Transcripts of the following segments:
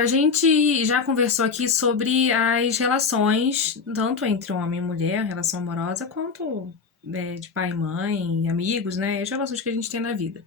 a gente já conversou aqui sobre as relações, tanto entre homem e mulher, relação amorosa, quanto de pai e mãe, amigos, né? As relações que a gente tem na vida.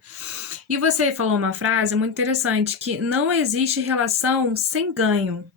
E você falou uma frase muito interessante, que não existe relação sem ganho.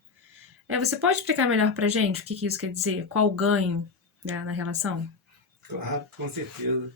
Você pode explicar melhor pra gente o que isso quer dizer? Qual o ganho, né, na relação? Claro, com certeza.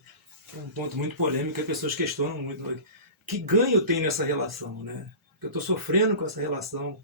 É um ponto muito polêmico que as pessoas questionam muito. Que ganho tem nessa relação, né? Eu estou sofrendo com essa relação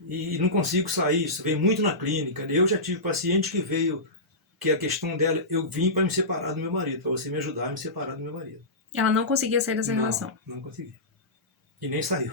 e não consigo sair. Isso vem muito na clínica. Eu já tive paciente que veio, que a questão dela, eu vim para me separar do meu marido, para você me ajudar a me separar do meu marido. Ela não conseguia sair dessa relação. Não consegui. E nem saiu.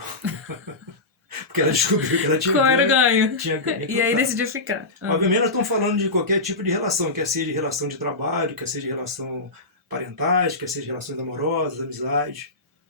Porque ela descobriu que ela tinha Qual era o ganho? Tinha ganho. E aí decidiu ficar. Obviamente nós estamos falando de qualquer tipo de relação, quer seja de relação de trabalho, quer seja de relação parentais, quer seja de relações amorosas, amizades,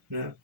né?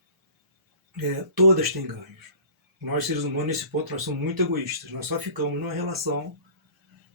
Todas têm ganhos. Nós, seres humanos, nesse ponto, nós somos muito egoístas. Nós só ficamos numa relação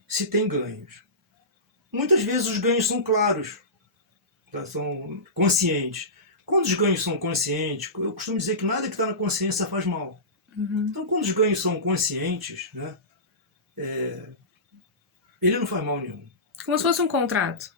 se tem ganhos. Muitas vezes os ganhos são claros, tá? São conscientes. Quando os ganhos são conscientes, eu costumo dizer que nada que está na consciência faz mal. Então, quando os ganhos são conscientes, né, ele não faz mal nenhum. Como se fosse um contrato.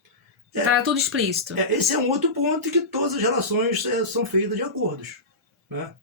Está tudo explícito. Esse é um outro ponto em que todas as relações são feitas de acordos, né?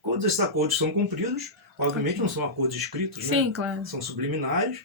Quando esses acordos são cumpridos, obviamente não são acordos escritos, Sim, né? claro. São subliminares,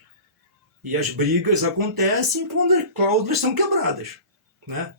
e as brigas acontecem quando as cláusulas são quebradas, né?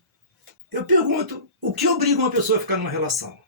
Eu pergunto, o que obriga uma pessoa a ficar numa relação?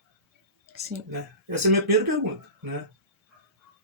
Sim. Né? Essa é a minha primeira pergunta, né?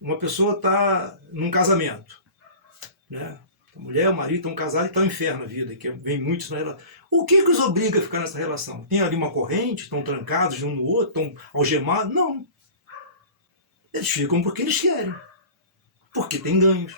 Uma pessoa está num casamento, né? A mulher e o marido estão casados e estão em inferno na vida, que vem muito isso na relação. O que os obriga a ficar nessa relação? Tem ali uma corrente? Estão trancados de um no outro? Estão algemados? Não. Eles ficam porque eles querem. Porque tem ganhos.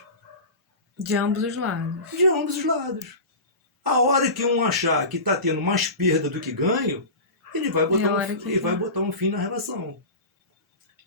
De ambos os lados. De ambos os lados. A hora que um achar que está tendo mais perda do que ganho, ele vai botar um fim na relação.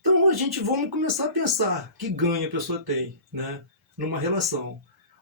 Então a gente vamos começar a pensar que ganho a pessoa tem, né, numa relação.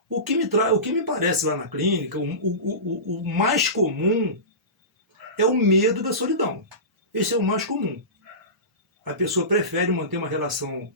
O que me parece lá na clínica, o mais comum é o medo da solidão. Esse é o mais comum. A pessoa prefere manter uma relação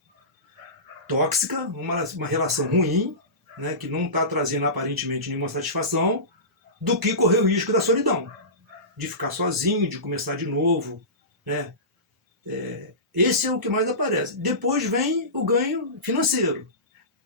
tóxica, uma relação ruim, né, que não está trazendo aparentemente nenhuma satisfação, do que correr o risco da solidão, de ficar sozinho, de começar de novo, né? Esse é o que mais aparece. Depois vem o ganho financeiro,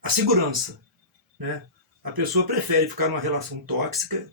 a segurança, né? A pessoa prefere ficar numa relação tóxica,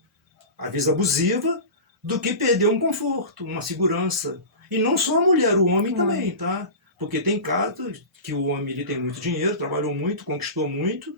às vezes abusiva, do que perder um conforto, uma segurança. E não só a mulher, o homem também, tá? Porque tem casos que o homem ele tem muito dinheiro, trabalhou muito, conquistou muito,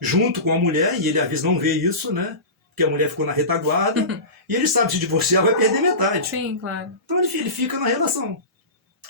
junto com a mulher, e ele às vezes não vê isso, né? Porque a mulher ficou na retaguarda, e ele sabe que se divorciar vai perder metade. Sim, claro. Então ele fica na relação,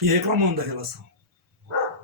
e reclamando da relação.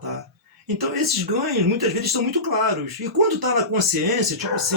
Tá? Então esses ganhos muitas vezes são muito claros. E quando está na consciência, tipo assim,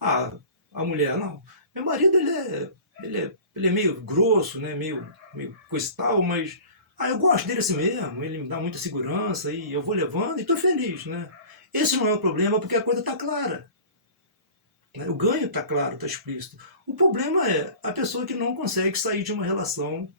a mulher, não, meu marido ele é meio grosso, né? meio coisa e tal, mas eu gosto dele assim mesmo, ele me dá muita segurança, e eu vou levando e estou feliz. Né? Esse não é o problema, porque a coisa está clara. O ganho está claro, está explícito. O problema é a pessoa que não consegue sair de uma relação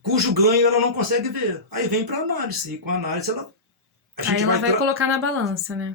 cujo ganho ela não consegue ver. Aí vem para a análise, e com a análise ela vai colocar na balança, né?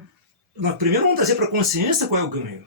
Primeiro vamos trazer para a consciência qual é o ganho.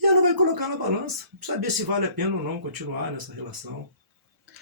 E ela vai colocar na balança, saber se vale a pena ou não continuar nessa relação.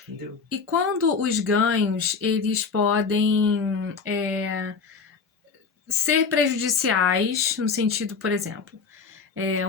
Entendeu? E quando os ganhos, eles podem ser prejudiciais, no sentido, por exemplo,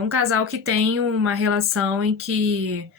um casal que tem uma relação em que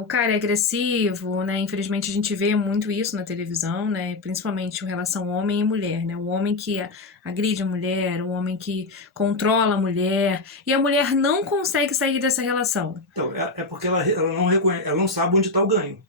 o cara é agressivo, né? Infelizmente a gente vê muito isso na televisão, né? Principalmente em relação homem e mulher, né? O homem que agride a mulher, o homem que controla a mulher, e a mulher não consegue sair dessa relação. Então, é porque ela não reconhece, ela não sabe onde está o ganho.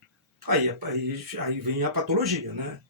Aí vem a patologia, né?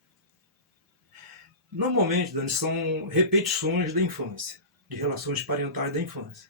Normalmente, Dani, são repetições da infância, de relações parentais da infância.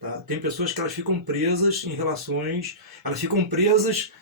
Tá? Tem pessoas que elas ficam presas em relações, elas ficam presas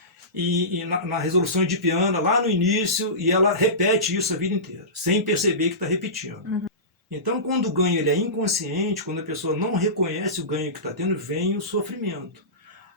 na resolução edipiana lá no início, e ela repete isso a vida inteira, sem perceber que está repetindo. Então, quando o ganho ele é inconsciente, quando a pessoa não reconhece o ganho que está tendo, vem o sofrimento.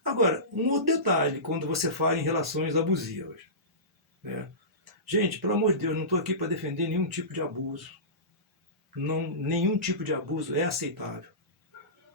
Agora, um outro detalhe, quando você fala em relações abusivas, né? Gente, pelo amor de Deus, não estou aqui para defender nenhum tipo de abuso. Não, nenhum tipo de abuso é aceitável.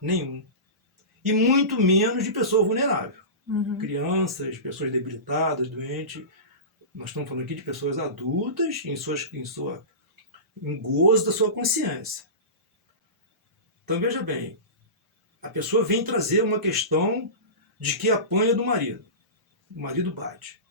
Nenhum. E muito menos de pessoa vulnerável. Crianças, pessoas debilitadas, doentes. Nós estamos falando aqui de pessoas adultas em gozo da sua consciência. Então veja bem, a pessoa vem trazer uma questão de que apanha do marido. O marido bate.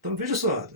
Então veja só,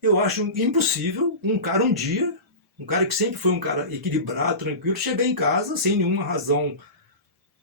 eu acho impossível um cara um dia, um cara que sempre foi um cara equilibrado, tranquilo, chegar em casa sem nenhuma razão,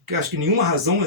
que acho que nenhuma razão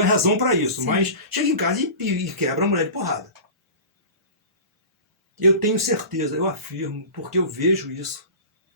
é razão para isso, sim, mas chega em casa e quebra a mulher de porrada. Eu tenho certeza, eu afirmo, porque eu vejo isso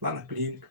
lá na clínica.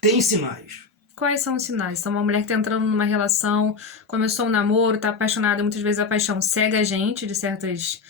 Tem sinais. Quais são os sinais? Então, uma mulher que está entrando numa relação, começou um namoro, está apaixonada, muitas vezes a paixão cega a gente de certas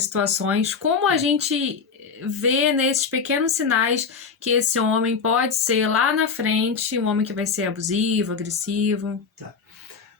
situações. Como a gente vê nesses pequenos sinais que esse homem pode ser lá na frente um homem que vai ser abusivo, agressivo? Tá.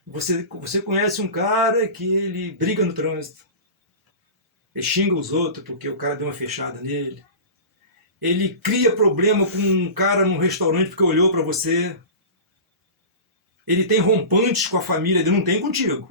Você conhece um cara que ele briga no trânsito, ele xinga os outros porque o cara deu uma fechada nele. Ele cria problema com um cara num restaurante porque olhou para você. Ele tem rompantes com a família dele, não tem contigo.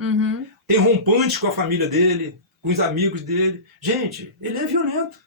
Tem rompantes com a família dele, com os amigos dele. Gente, ele é violento.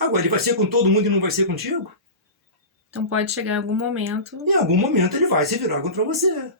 Agora, ele vai ser com todo mundo e não vai ser contigo? Então pode chegar em algum momento... Em algum momento ele vai se virar contra você.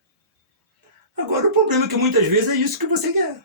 Agora, o problema é que muitas vezes é isso que você quer.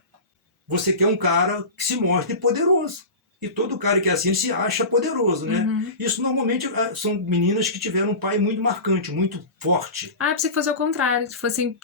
Você quer um cara que se mostre poderoso. E todo cara que é assim se acha poderoso, né? Isso normalmente são meninas que tiveram um pai muito marcante, muito forte. Ah, pensei que fosse ao contrário.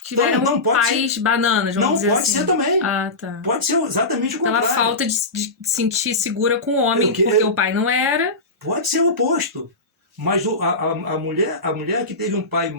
Tiveram pais bananas, vamos dizer assim. Não, pode ser também. Ah, tá. Pode ser exatamente o contrário. Pela falta de sentir segura com o homem, porque o pai não era. Pode ser o oposto. Mas a mulher que teve um pai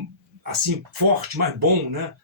assim, forte, mais bom, né?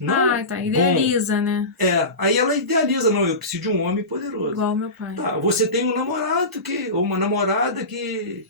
Não, tá. Idealiza, bom, né? Aí ela idealiza, não, eu preciso de um homem poderoso. Igual meu pai. Tá, você tem um namorado ou uma namorada que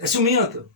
é ciumenta.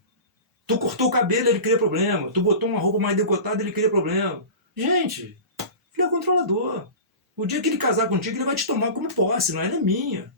Tu cortou o cabelo, ele cria problema. Tu botou uma roupa mais decotada, ele cria problema. Gente, ele é controlador. O dia que ele casar contigo, ele vai te tomar como posse, não ela é minha.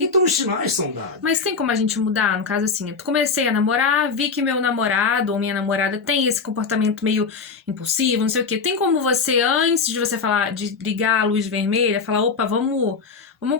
Então os sinais são dados. Mas tem como a gente mudar? No caso assim, eu comecei a namorar, vi que meu namorado ou minha namorada tem esse comportamento meio impulsivo, não sei o quê. Tem como você, antes de você falar, de ligar a luz vermelha, falar, opa, vamos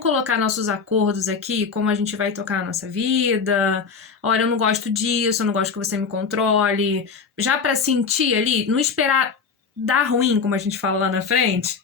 colocar nossos acordos aqui, como a gente vai tocar a nossa vida. Olha, eu não gosto disso, eu não gosto que você me controle. Já pra sentir ali, não esperar dar ruim, como a gente fala lá na frente.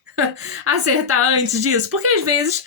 Acertar antes disso, porque às vezes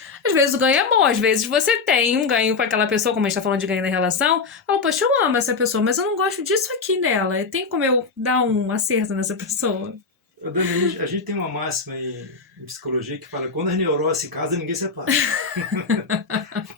o ganho é bom, às vezes você tem um ganho com aquela pessoa, como a gente tá falando de ganho na relação, fala, poxa, eu amo essa pessoa, mas eu não gosto disso aqui nela, tem como eu dar um acerto nessa pessoa? Dani, a gente tem uma máxima em psicologia que fala, quando as neuroses se casam, ninguém separa.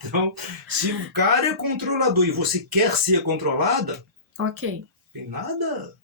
Então, se o cara é controlador e você quer ser controlada, ok, tem nada.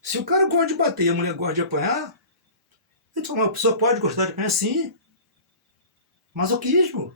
Se o cara gosta de bater e a mulher gosta de apanhar, então, uma pessoa pode gostar de apanhar, sim. Masoquismo.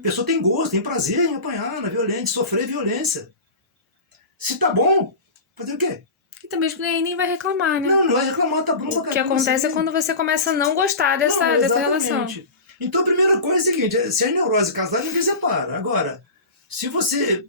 A pessoa tem gosto, tem prazer em apanhar na violência, sofrer violência. Se tá bom, fazer o quê? E também nem vai reclamar, né? Não vai reclamar, tá bom. O que acontece é quando você começa a não gostar dessa relação. Então a primeira coisa é a seguinte, se é neurose casar, ninguém separa. Agora, se você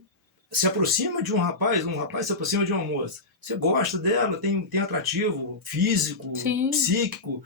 se aproxima de um rapaz se aproxima de uma moça, você gosta dela, tem atrativo físico, sim, psíquico,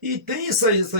e tem essas,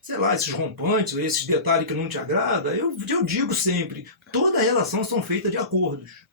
sei lá, esses rompantes, esses detalhes que não te agrada, eu digo sempre, toda relação são feitas de acordos.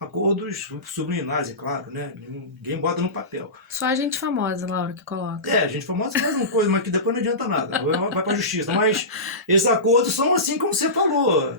Acordos subliminares, é claro, né? Ninguém bota no papel. Só a gente famosa, Laura, que coloca. A gente famosa faz uma coisa, mas que depois não adianta nada. Vai pra justiça. Mas esses acordos são assim como você falou.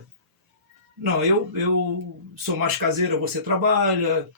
Não, eu sou mais caseira, você trabalha.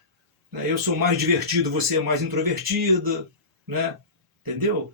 Né? Eu sou mais divertido, você é mais introvertida. Né? Entendeu?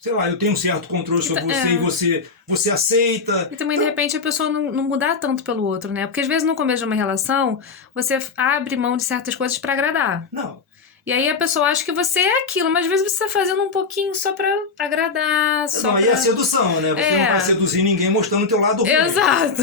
Sei lá, eu tenho um certo controle sobre você e você aceita. E também, de repente, a pessoa não mudar tanto pelo outro, né? Porque às vezes no começo de uma relação, você abre mão de certas coisas pra agradar. Não. E aí a pessoa acha que você é aquilo, mas às vezes você tá fazendo um pouquinho só pra agradar. Aí é a sedução, né? Você não vai seduzir ninguém mostrando o teu lado ruim. Exato.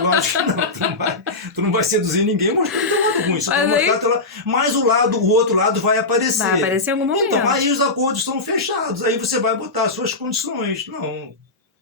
Lógico que não. Tu não vai seduzir ninguém mostrando o teu lado ruim. Só vai mostrar teu lado, mas o outro lado vai aparecer. Vai aparecer em algum momento. Então, aí os acordos são fechados. Aí você vai botar as suas condições. Não.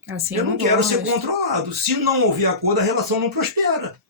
Assim, eu não quero ser controlado. Se não houver acordo, a relação não prospera.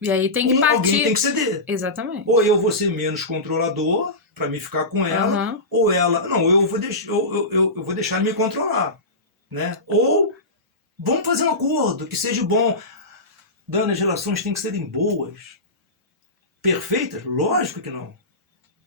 E aí tem que partir. Alguém tem que ceder. Exatamente. Ou eu vou ser menos controlador para me ficar com ela, ou ela... Não, eu vou deixar ele me controlar. Né? Ou vamos fazer um acordo que seja bom. Dana, as relações têm que serem boas. Perfeitas? Lógico que não.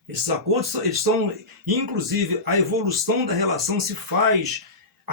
Esses acordos, eles são... Inclusive, a evolução da relação se faz...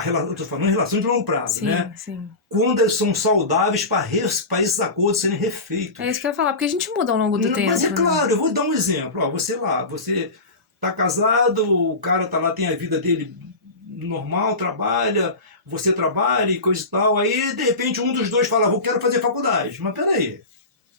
eu estou falando em relação de longo prazo, sim, né? Sim. Quando eles são saudáveis para esses acordos serem refeitos. É isso que eu ia falar, porque a gente muda ao longo do tempo. Mas é claro, eu vou dar um exemplo. Ó, você está casado, o cara está lá, tem a vida dele normal, trabalha, você trabalha e coisa e tal. Aí, de repente, um dos dois fala, eu quero fazer faculdade. Mas peraí,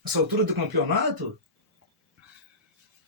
nessa altura do campeonato,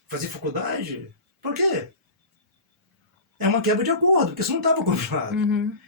fazer faculdade? Por quê? É uma quebra de acordo, porque isso não estava combinado.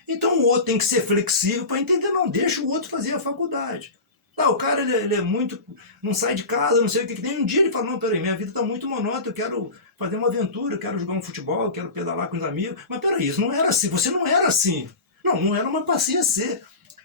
Então o outro tem que ser flexível para entender, não, deixa o outro fazer a faculdade. O cara ele é muito, não sai de casa, não sei o que tem. Um dia ele fala, não, peraí, minha vida está muito monótona, eu quero fazer uma aventura, eu quero jogar um futebol, eu quero pedalar com os amigos. Mas peraí, isso não era assim, você não era assim. Não era uma paciência.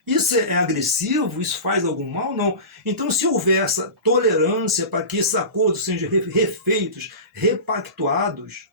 Isso é agressivo? Isso faz algum mal? Não. Então, se houver essa tolerância para que esses acordos sejam refeitos, repactuados,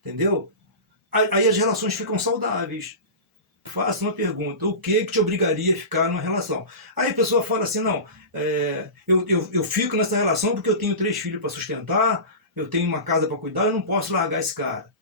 entendeu? Aí as relações ficam saudáveis. Faça uma pergunta, o que te obrigaria a ficar numa relação? Aí a pessoa fala assim, não, eu fico nessa relação porque eu tenho 3 filhos para sustentar, eu tenho uma casa para cuidar, eu não posso largar esse cara.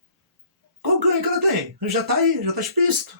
Qual ganho que ela tem? Já está aí, já está explícito.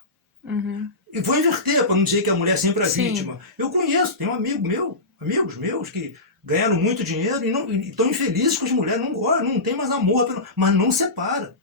E vou inverter, para não dizer que a mulher sempre é a vítima. Eu conheço, tenho amigos meus que ganharam muito dinheiro e estão infelizes com as mulheres, não gostam, não tem mais amor, mas não separa.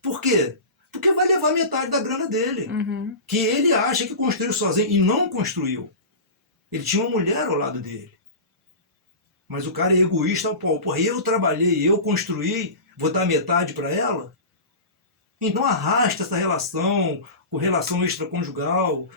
Por quê? Porque vai levar metade da grana dele. Que ele acha que construiu sozinho e não construiu. Ele tinha uma mulher ao lado dele. Mas o cara é egoísta ao pau. Porra, eu trabalhei, eu construí, vou dar metade para ela? Então arrasta essa relação, com relação extraconjugal.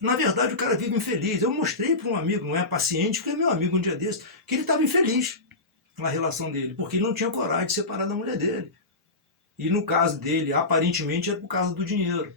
Na verdade o cara vive infeliz. Eu mostrei para um amigo, não é paciente, porque é meu amigo um dia desse, que ele estava infeliz na relação dele. Porque ele não tinha coragem de separar da mulher dele. E no caso dele, aparentemente, é por causa do dinheiro.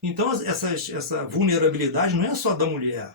Então, essa vulnerabilidade não é só da mulher.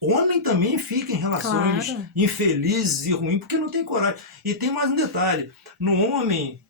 Homem também fica em relações infelizes e ruins, porque não tem coragem. E tem mais um detalhe. No homem,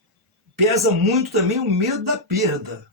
pesa muito também o medo da perda.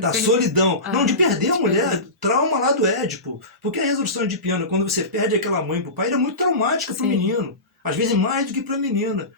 Da solidão. Não, de perder a mulher. Trauma lá do Édipo. Porque a resolução de piano, quando você perde aquela mãe para o pai, é muito traumática para o menino. Às vezes mais do que para a menina.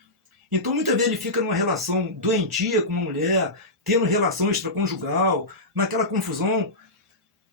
Então, muitas vezes ele fica numa relação doentia com uma mulher, tendo relação extraconjugal, naquela confusão,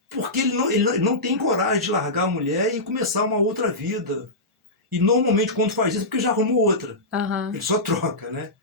porque ele não tem coragem de largar a mulher e começar uma outra vida. E normalmente quando faz isso é porque já arrumou outra. Ele só troca, né?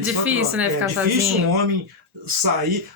Difícil, né? Ficar sozinho. É difícil sozinho. um homem sair.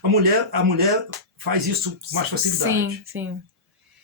A mulher faz isso com mais facilidade. Sim.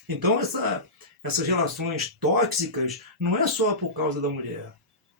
Então, essas relações tóxicas não é só por causa da mulher.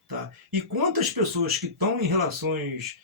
Tá? E quantas pessoas que estão em relações,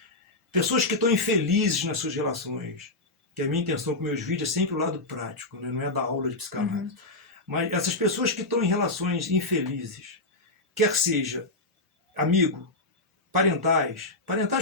pessoas que estão infelizes nas suas relações, que a minha intenção com meus vídeos é sempre o lado prático, né? Não é dar aula de psicanálise. Mas essas pessoas que estão em relações infelizes, quer seja amigo, parentais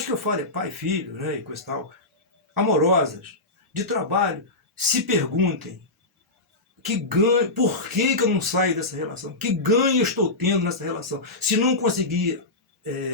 que eu falo é pai, filho, né? E coisa e tal, amorosas, de trabalho, se perguntem, que ganho, por que eu não saio dessa relação? Que ganho eu estou tendo nessa relação? Se não conseguir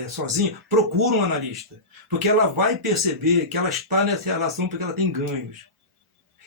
sozinho, procura um analista. Porque ela vai perceber que ela está nessa relação porque ela tem ganhos.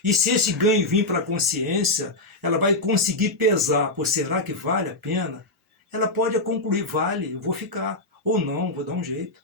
E se esse ganho vir para a consciência, ela vai conseguir pesar. Pô, será que vale a pena? Ela pode concluir, vale, eu vou ficar. Ou não, vou dar um jeito.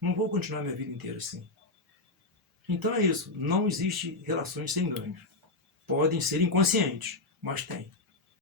Não vou continuar minha vida inteira assim. Então é isso. Não existe relações sem ganhos. Podem ser inconscientes, mas tem.